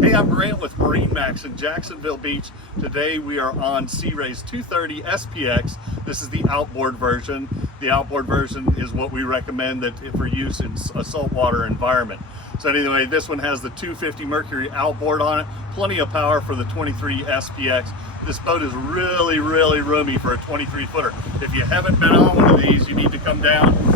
Hey, I'm Grant with MarineMax in Jacksonville Beach. Today we are on Sea Ray's 230 SPX. This is the outboard version. The outboard version is what we recommend for use in a saltwater environment. So anyway, this one has the 250 Mercury outboard on it, plenty of power for the 23 SPX. This boat is really roomy for a 23 footer. If you haven't been on one of these, you need to come down,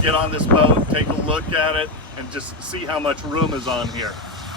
get on this boat, take a look at it, and just see how much room is on here.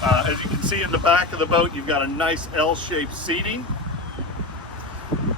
As you can see in the back of the boat, you've got a nice L-shaped seating.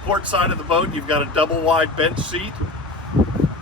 Port side of the boat, you've got a double wide bench seat,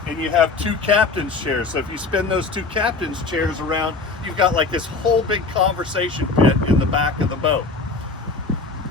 and you have two captain's chairs. So if you spin those two captain's chairs around, you've got like this whole big conversation pit in the back of the boat.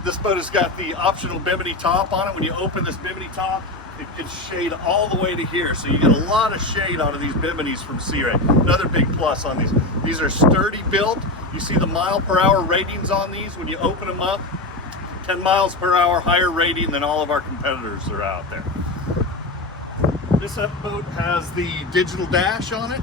This boat has got the optional bimini top on it. When you open this bimini top, it can shade all the way to here. So you get a lot of shade out of these biminis from Sea Ray. Another big plus on these. These are sturdy built. You see the mile per hour ratings on these when you open them up. 10 miles per hour higher rating than all of our competitors that are out there. This boat has the digital dash on it.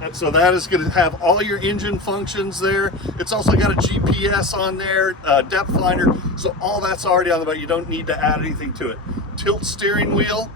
And so that is going to have all your engine functions there. It's also got a GPS on there, depth finder. So all that's already on the boat. You don't need to add anything to it. Tilt steering wheel,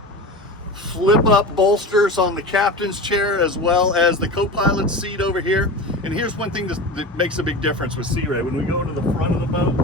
flip up bolsters on the captain's chair as well as the co-pilot's seat over here. And here's one thing that makes a big difference with Sea Ray. When we go to the front of the boat,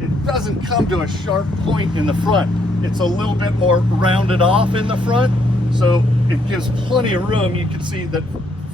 it doesn't come to a sharp point in the front. It's a little bit more rounded off in the front. So it gives plenty of room. You can see that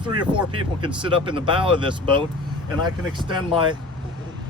3 or 4 people can sit up in the bow of this boat, and I can extend my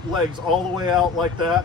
legs all the way out like that.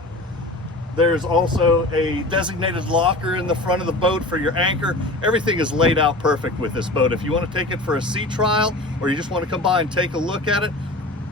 There's also a designated locker in the front of the boat for your anchor. Everything is laid out perfect with this boat. If you want to take it for a sea trial, or you just want to come by and take a look at it,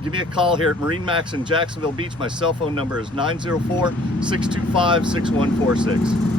give me a call here at MarineMax in Jacksonville Beach. My cell phone number is 904-625-6146.